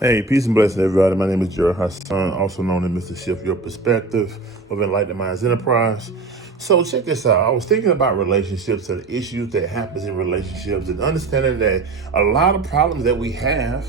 Hey, peace and blessings, everybody. My name is Gerald Hassan, also known as Mr. Shift Your Perspective of Enlightened Minds Enterprise. So check this out. I was thinking about relationships and the issues that happens in relationships and understanding that a lot of problems that we have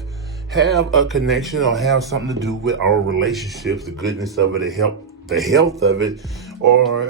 a connection or have something to do with our relationships, the goodness of it, the health of it, or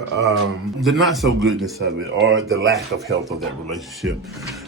the not so goodness of it, or the lack of health of that relationship.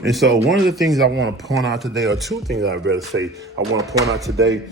And so, one of the things I want to point out today, or two things I better say, I want to point out today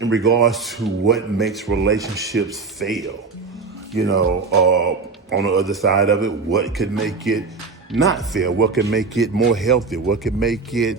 in regards to what makes relationships fail. On the other side of it, what could make it not fail? What could make it more healthy? What could make it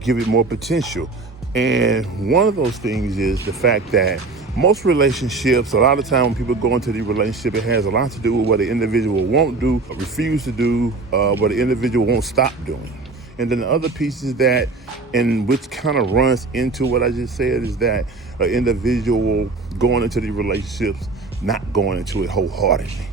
give it more potential? And one of those things is the fact that most relationships, a lot of time when people go into the relationship, it has a lot to do with what the individual won't do, refuse to do, what the individual won't stop doing. And then the other piece is that, and which kind of runs into what I just said, is that an individual going into the relationships, not going into it wholeheartedly.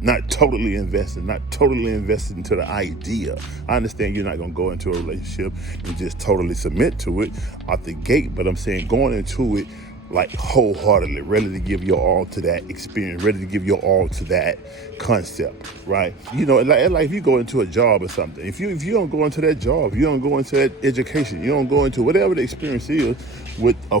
Not totally invested into the idea. I understand you're not going to go into a relationship and just totally submit to it out the gate, but I'm saying going into it like wholeheartedly, ready to give your all to that experience, ready to give your all to that concept, right? Like if you go into a job or something, if you don't go into that job, you don't go into that education, you don't go into whatever the experience is with a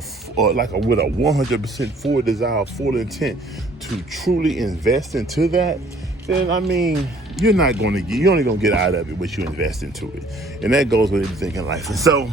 100% full desire, full intent to truly invest into that, then I mean, you're only going to get out of it what you invest into it. And that goes with everything in life. And so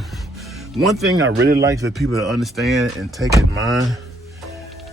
one thing I really like for people to understand and take in mind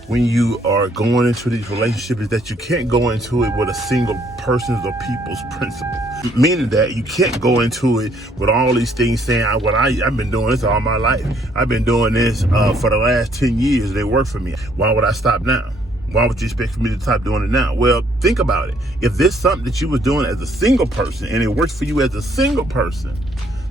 when you are going into these relationships is that you can't go into it with a single person's or people's principle. Meaning that you can't go into it with all these things saying, I've been doing this all my life. I've been doing this for the last 10 years. They work for me. Why would I stop now? Why would you expect for me to stop doing it now? Well, think about it. If there's something that you was doing as a single person and it works for you as a single person,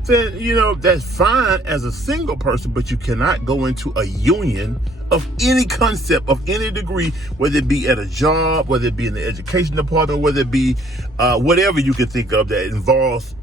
then, that's fine as a single person, but you cannot go into a union of any concept, of any degree, whether it be at a job, whether it be in the education department, whether it be whatever you can think of that involves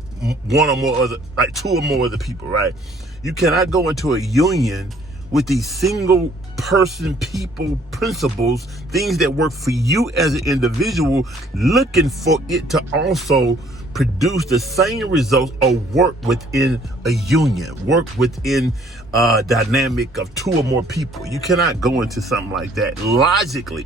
one or more other, like two or more other people, right? You cannot go into a union with these single person, people, principles, things that work for you as an individual, looking for it to also produce the same results or work within a union, work within a dynamic of two or more people. You cannot go into something like that logically,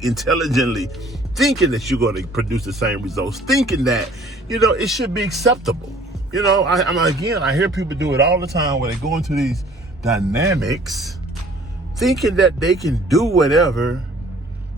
intelligently, thinking that you're going to produce the same results, thinking that, it should be acceptable. I hear people do it all the time where they go into these dynamics thinking that they can do whatever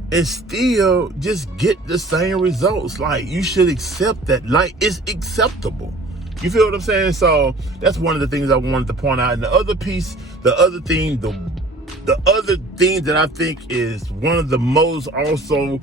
and still just get the same results. Like, you should accept that, like, it's acceptable. You feel what I'm saying? So that's one of the things I wanted to point out. And the other thing that I think is one of the most also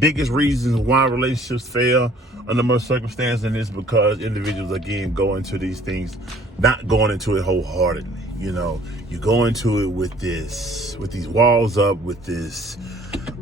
biggest reasons why relationships fail under most circumstances, and it's because individuals again go into these things not going into it wholeheartedly. You go into it with these walls up, with this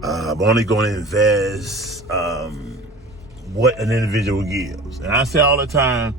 I'm only going to invest what an individual gives. And I say all the time,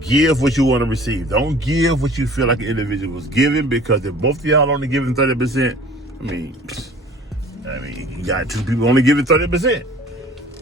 give what you want to receive. Don't give what you feel like an individual is giving, because if both of y'all only giving 30%, I mean, you got two people only giving 30%.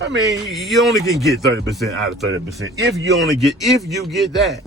I mean, you only can get 30% out of 30%. If you get that.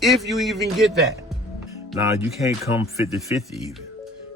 If you even get that. Now, you can't come 50-50 even.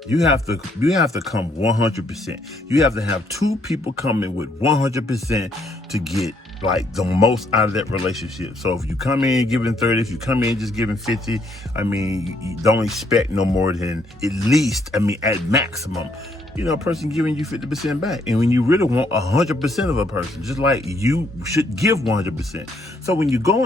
You have to come 100%. You have to have two people coming with 100% to get like the most out of that relationship. So if you come in giving 30, if you come in just giving 50, I mean, you don't expect no more than at maximum, a person giving you 50% back. And when you really want 100% of a person, just like you should give 100%. So when you go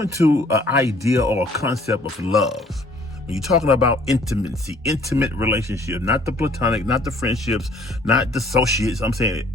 into an idea or a concept of love, when you're talking about intimacy, intimate relationship, not the platonic, not the friendships, not the associates, I'm saying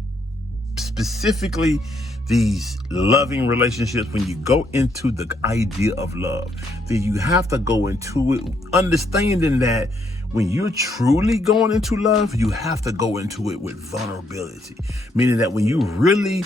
specifically these loving relationships, when you go into the idea of love, then you have to go into it understanding that when you're truly going into love, you have to go into it with vulnerability. Meaning that when you really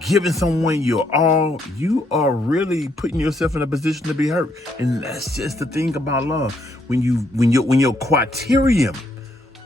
giving someone your all, you are really putting yourself in a position to be hurt. And that's just the thing about love. When your criterion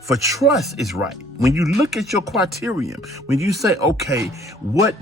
for trust is right, when you look at your criterion, when you say, okay, what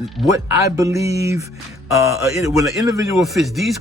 I believe, when an individual fits this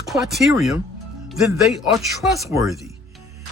criterion, then they are trustworthy.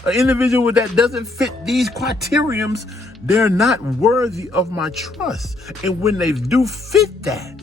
An individual that doesn't fit these criterions, they're not worthy of my trust. And when they do fit that,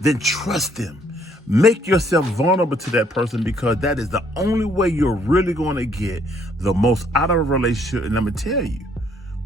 then trust them. Make yourself vulnerable to that person, because that is the only way you're really going to get the most out of a relationship. And I'm going to tell you,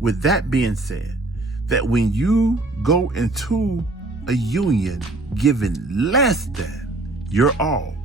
with that being said, that when you go into a union giving less than your all,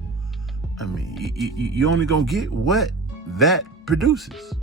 I mean, you're only going to get what that produces.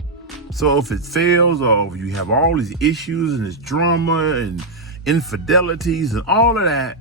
So if it fails, or if you have all these issues and this drama and infidelities and all of that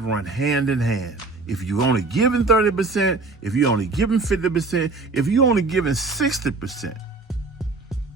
run hand in hand. If you only giving 30%, if you only giving 50%, if you only giving 60%,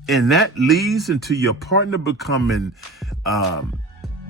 and that leads into your partner becoming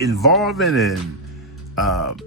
involving in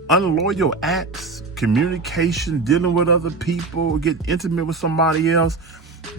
unloyal acts, communication, dealing with other people, get intimate with somebody else,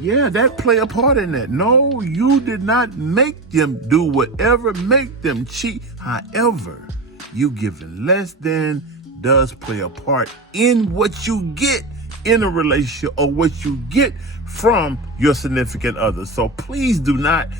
yeah, that play a part in that. No, you did not make them do whatever make them cheat. However, you giving less than does play a part in what you get in a relationship, or what you get from your significant other. So please do not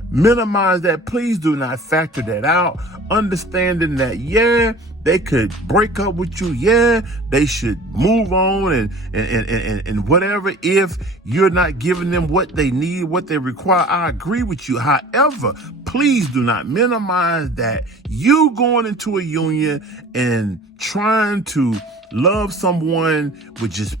minimize that. Please do not factor that out. Understanding that, yeah, they could break up with you. Yeah, they should move on and whatever, if you're not giving them what they need, what they require. I agree with you. However, please do not minimize that you going into a union and trying to love someone with just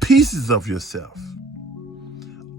pieces of yourself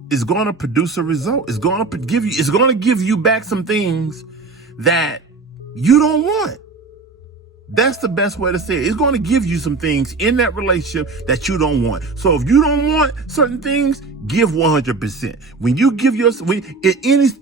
is going to produce a result. It's going to give you back some things that you don't want. That's the best way to say it. It's going to give you some things in that relationship that you don't want. So if you don't want certain things, give 100%. When you give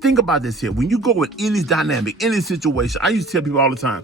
think about this here. When you go in any dynamic, any situation, I used to tell people all the time,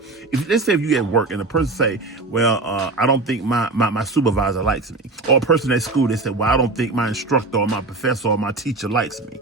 let's say if you at work and a person say, well, I don't think my supervisor likes me. Or a person at school, they say, well, I don't think my instructor or my professor or my teacher likes me.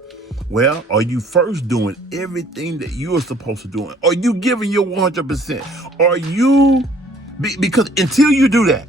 Well, are you first doing everything that you're supposed to do? Are you giving your 100%? Are you, because until you do that,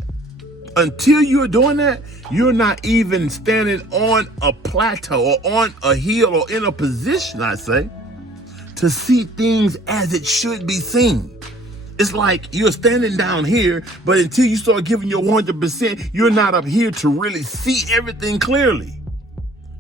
until you're doing that, you're not even standing on a plateau or on a hill or in a position, I say, to see things as it should be seen. It's like you're standing down here, but until you start giving your 100%, you're not up here to really see everything clearly.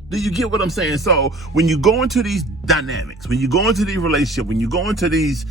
Do you get what I'm saying? So when you go into these dynamics, when you go into these relationships, when you go into these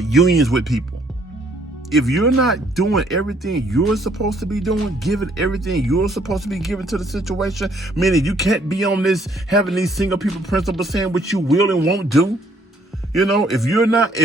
unions with people, if you're not doing everything you're supposed to be doing, giving everything you're supposed to be giving to the situation, meaning you can't be on this, having these single people principles saying what you will and won't do. You know, if you're not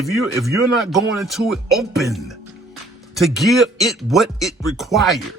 going into it open to give it what it requires,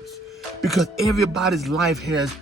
because everybody's life has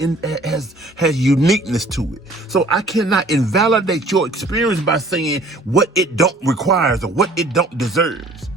uniqueness to it. So I cannot invalidate your experience by saying what it don't requires or what it don't deserves.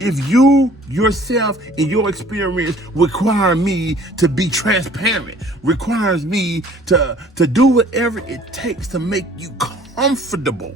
If you yourself in your experience require me to be transparent, requires me to do whatever it takes to make you comfortable,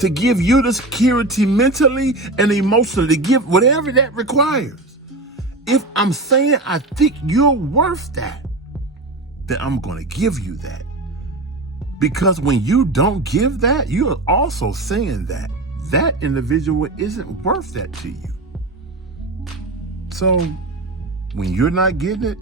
to give you the security mentally and emotionally, to give whatever that requires. If I'm saying I think you're worth that, then I'm going to give you that. Because when you don't give that, you're also saying that that individual isn't worth that to you. So when you're not getting it,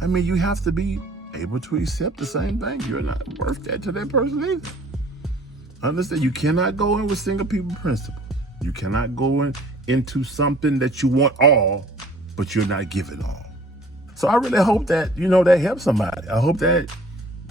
I mean, you have to be able to accept the same thing. You're not worth that to that person either. Understand, you cannot go in with single people principles. You cannot go into something that you want all, but you're not giving all. So I really hope that, that helps somebody. I hope that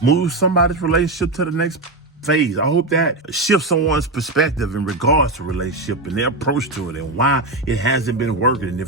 moves somebody's relationship to the next phase. I hope that shifts someone's perspective in regards to relationship and their approach to it and why it hasn't been working.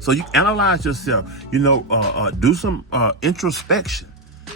So you analyze yourself, do some introspection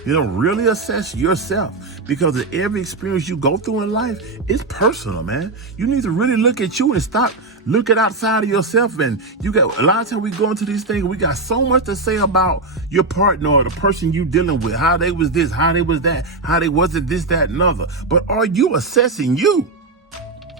Really assess yourself, because of every experience you go through in life, it's personal, man. You need to really look at you and stop looking outside of yourself. And you got a lot of times we go into these things, we got so much to say about your partner or the person you dealing with, how they was this, how they was that, how they wasn't this, that, and other. But are you assessing you?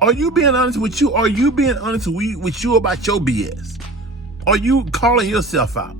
Are you being honest with you? Are you being honest with you about your BS? Are you calling yourself out?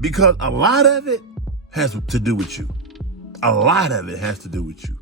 Because a lot of it has to do with you. A lot of it has to do with you.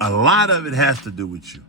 A lot of it has to do with you.